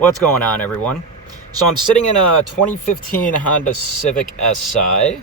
What's going on, everyone? So I'm sitting in a 2015 Honda Civic Si,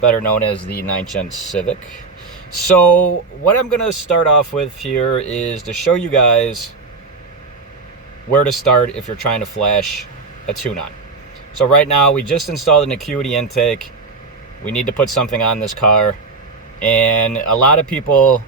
better known as the 9th Gen Civic. So what I'm going to start off with here is to show you guys where to start if you're trying to flash a tune on. So right now we just installed an acuity intake. We need to put something on this car, and a lot of people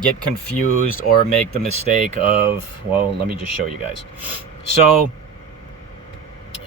get confused or make the mistake of, well, let me just show you guys. So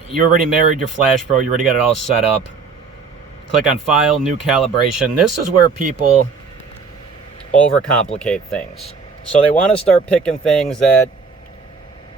you already married your flashpro, you already got it all set up. Click on File, New Calibration. This is where people overcomplicate things. So they want to start picking things that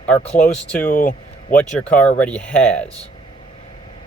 are close to what your car already has.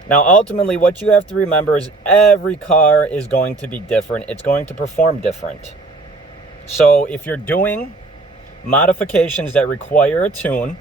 Now, ultimately, what you have to remember is every car is going to be different. It's going to perform different. So if you're doing modifications that require a tune,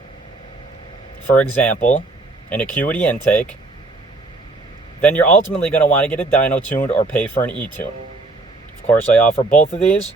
for example, an acuity intake, then you're ultimately going to want to get a dyno tuned or pay for an e-tune. Of course, I offer both of these.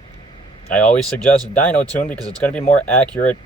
I always suggest a dyno tune because it's going to be more accurate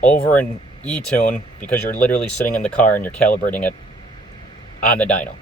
over an e-tune because you're literally sitting in the car and you're calibrating it on the dyno.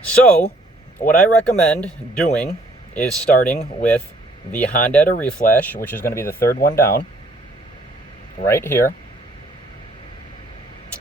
So what I recommend doing is starting with the hondata reflash, which is going to be the third one down right here.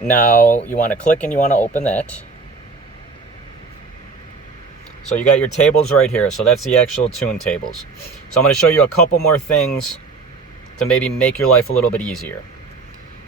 Now you want to click and you want to open that. So you got your tables right here. So that's the actual tune tables. So I'm going to show you a couple more things to maybe make your life a little bit easier.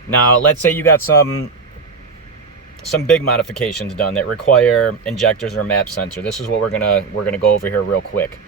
Now, let's say you got some big modifications done that require injectors or map sensor. This is what we're gonna go over here real quick.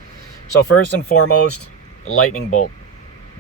So first and foremost, lightning bolt.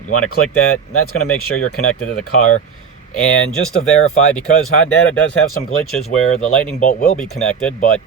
You want to click that. That's going to make sure you're connected to the car. And just to verify, because hondata does have some glitches where the lightning bolt will be connected, but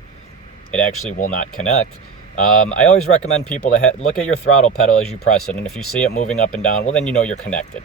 it actually will not connect. I always recommend people to look at your throttle pedal as you press it, and if you see it moving up and down, well, then you know you're connected.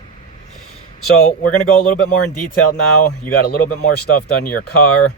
So we're going to go a little bit more in detail now. You got a little bit more stuff done to your car.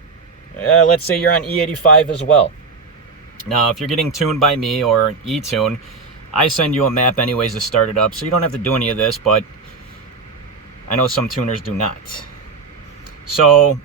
Let's say you're on E85 as well. Now, if you're getting tuned by me or etune, I send you a map anyways to start it up, so you don't have to do any of this, but I know some tuners do not. So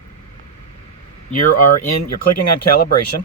you're clicking on calibration.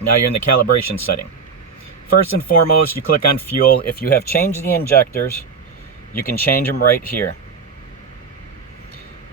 Now you're in the calibration setting. First and foremost, you click on fuel. If you have changed the injectors, you can change them right here.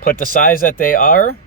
Put the size that they are,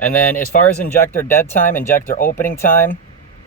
and then as far as injector dead time, injector opening time,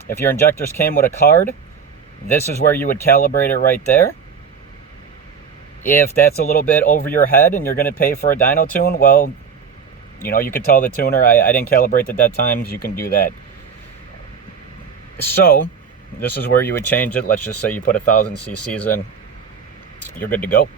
if your injectors came with a card, this is where you would calibrate it right there. If that's a little bit over your head and you're going to pay for a dyno tune, well, you know, you could tell the tuner, I didn't calibrate the dead times. You can do that. So this is where you would change it. Let's just say you put 1,000 cc's in. You're good to go.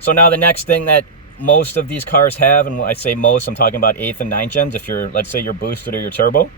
So now the next thing that most of these cars have, and when I say most, I'm talking about 8th and 9th gens. If you're, let's say you're boosted or you're turbo,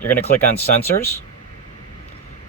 you're going to click on sensors,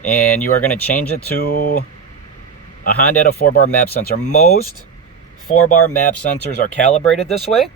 and you are going to change it to a hondata 4-bar map sensor. Most 4-bar map sensors are calibrated this way.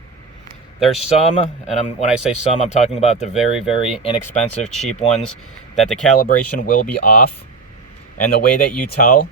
There's some, and when I say some, I'm talking about the very, very inexpensive, cheap ones that the calibration will be off. And the way that you tell,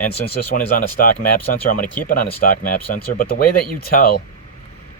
and since this one is on a stock map sensor, I'm going to keep it on a stock map sensor, but the way that you tell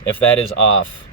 if that is off,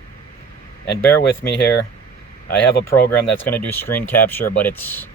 and bear with me here, I have a program that's going to do screen capture, but it's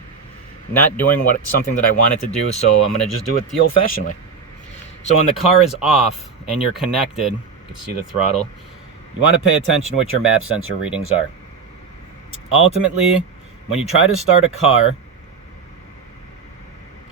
not doing something that I want it to do, so I'm going to just do it the old-fashioned way. So when the car is off and you're connected, you can see the throttle, you want to pay attention to what your map sensor readings are. Ultimately, when you try to start a car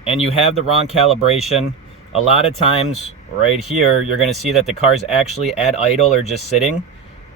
and you have the wrong calibration, a lot of times right here, you're going to see that the car's actually at idle or just sitting.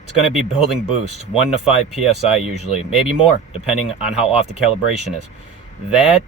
It's going to be building boost, 1 to 5 PSI usually, maybe more, depending on how off the calibration is. That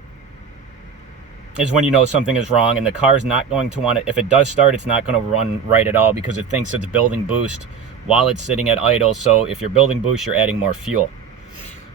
is when you know something is wrong, and the car's not going to want to, if it does start, it's not going to run right at all because it thinks it's building boost while it's sitting at idle. So if you're building boost, you're adding more fuel.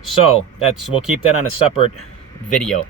So we'll keep that on a separate video.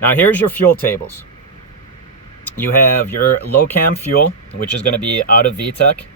Now here's your fuel tables. You have your low cam fuel, which is going to be out of VTEC.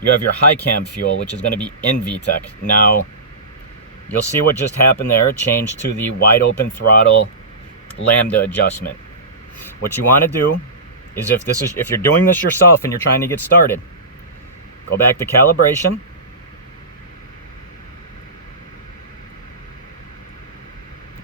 You have your high cam fuel, which is going to be in VTEC. Now you'll see what just happened there. Change to the wide open throttle lambda adjustment. What you want to do is if you're doing this yourself and you're trying to get started, Go back to calibration.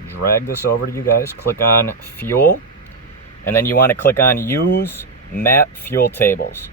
Drag this over to you guys. Click on fuel. And then you want to click on use map fuel tables.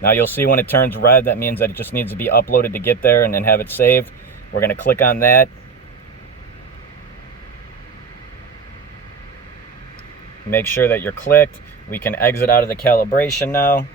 Now you'll see when it turns red, that means that it just needs to be uploaded to get there and then have it saved. We're going to click on that. Make sure that you're clicked. We can exit out of the calibration now.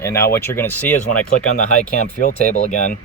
And now what you're going to see is when I click on the high cam fuel table again,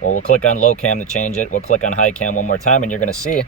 well, we'll click on low cam to change it. We'll click on high cam one more time and you're going to see.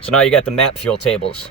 So now you got the map fuel tables.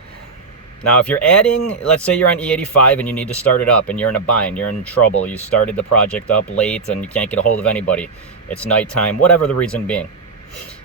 Now if you're adding, let's say you're on E85 and you need to start it up and you're in a bind, you're in trouble, you started the project up late and you can't get a hold of anybody, it's nighttime, whatever the reason being.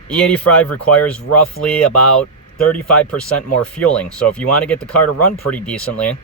E85 requires roughly about 35% more fueling. So if you want to get the car to run pretty decently,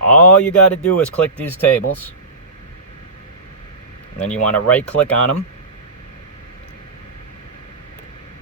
all you got to do is click these tables. And then you want to right click on them.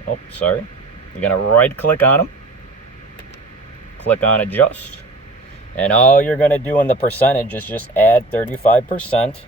Oh, sorry. You're going to right click on them. Click on adjust. And all you're going to do in the percentage is just add 35%.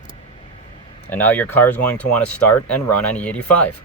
And now your car is going to want to start and run on E85.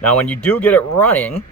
Now when you do get it running,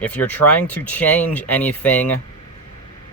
if you're trying to change anything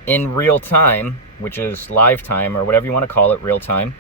in real time, which is live time or whatever you want to call it, real time,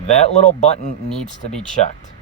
that little button needs to be checked.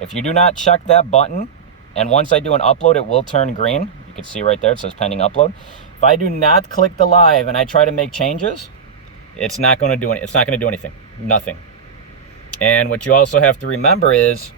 If you do not check that button, and once I do an upload, it will turn green. You can see right there, it says pending upload. If I do not click the live and I try to make changes, it's not going to do it's not going to do anything. Nothing. And what you also have to remember is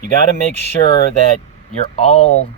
you got to make sure that your all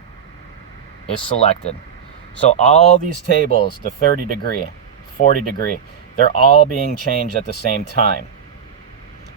is selected. So all these tables, the 30 degree, 40 degree, they're all being changed at the same time.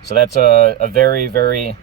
So that's a very, very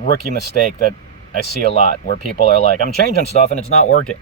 rookie mistake that I see a lot, where people are like, I'm changing stuff and it's not working.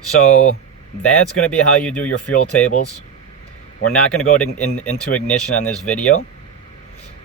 So that's going to be how you do your fuel tables. We're not going to go into ignition on this video.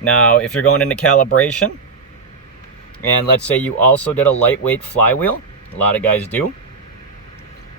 Now, if you're going into calibration, and let's say you also did a lightweight flywheel, a lot of guys do,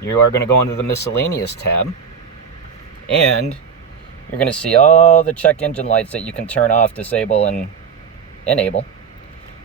you are going to go into the miscellaneous tab, and you're going to see all the check engine lights that you can turn off, disable, and enable.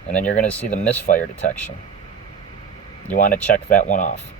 And then you're going to see the misfire detection. You want to check that one off.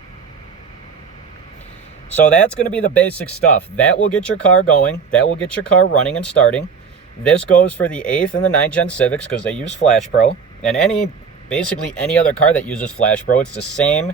So that's going to be the basic stuff. That will get your car going. That will get your car running and starting. This goes for the 8th and the 9th gen Civics because they use flashpro. And basically any other car that uses flashpro, it's the same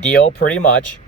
deal pretty much.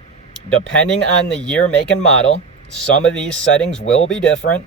Depending on the year, make, and model, some of these settings will be different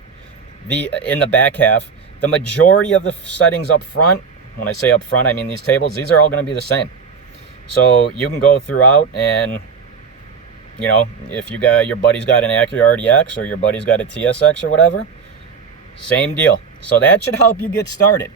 in the back half. The majority of the settings up front, when I say up front, I mean these tables, these are all going to be the same. So you can go throughout and, you know, if you got your buddy's got an Acura RDX or your buddy's got a TSX or whatever, same deal. So that should help you get started.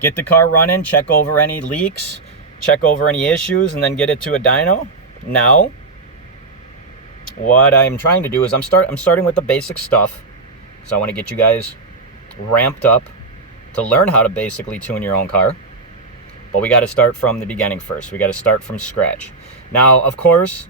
Get the car running, check over any leaks, check over any issues, and then get it to a dyno. Now, what I'm trying to do is I'm starting with the basic stuff. So I want to get you guys ramped up to learn how to basically tune your own car. But we got to start from the beginning first. We got to start from scratch. Now, of course,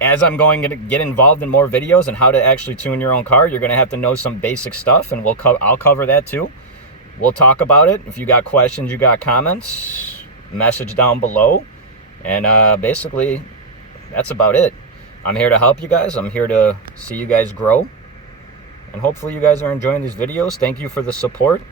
as I'm going to get involved in more videos on how to actually tune your own car, you're going to have to know some basic stuff, and I'll cover that too. We'll talk about it. If you got questions, you got comments, message down below. And basically, that's about it. I'm here to help you guys. I'm here to see you guys grow. And hopefully you guys are enjoying these videos. Thank you for the support.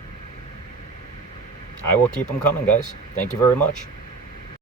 I will keep them coming, guys. Thank you very much.